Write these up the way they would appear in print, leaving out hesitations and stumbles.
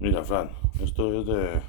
Mira, Fran, esto es de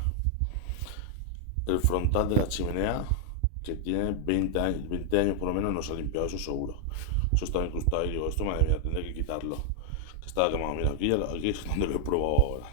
el frontal de la chimenea que tiene 20 años por lo menos, no se ha limpiado, eso seguro. Eso estaba incrustado y digo, esto madre mía, tendré que quitarlo. Que estaba quemado, mira, aquí es donde lo he probado ahora.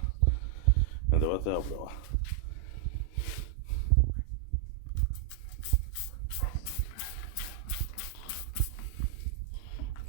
Me te voy a hacer la prueba.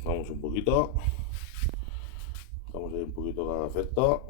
Vamos un poquito. Vamos a ir un poquito cada efecto.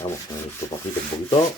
Vamos a poner esto poquito un poquito.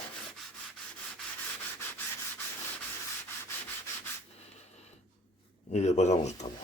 Y después vamos estando.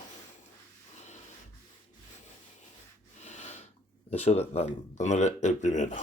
Eso dándole el primero.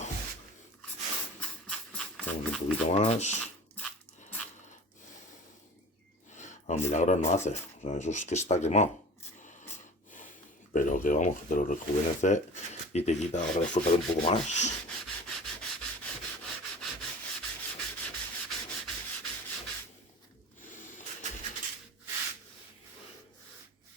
Vamos un poquito más. A un milagro no hace. O sea, eso es que está quemado. Pero que vamos, que te lo rejuvenece y te quita para disfrutar un poco más.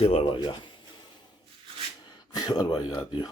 Qué barbaridad. Qué barbaridad, tío.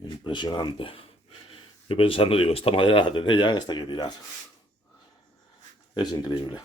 Impresionante. Yo pensando, digo, esta madera la tendré ya hasta que tirar. Es increíble.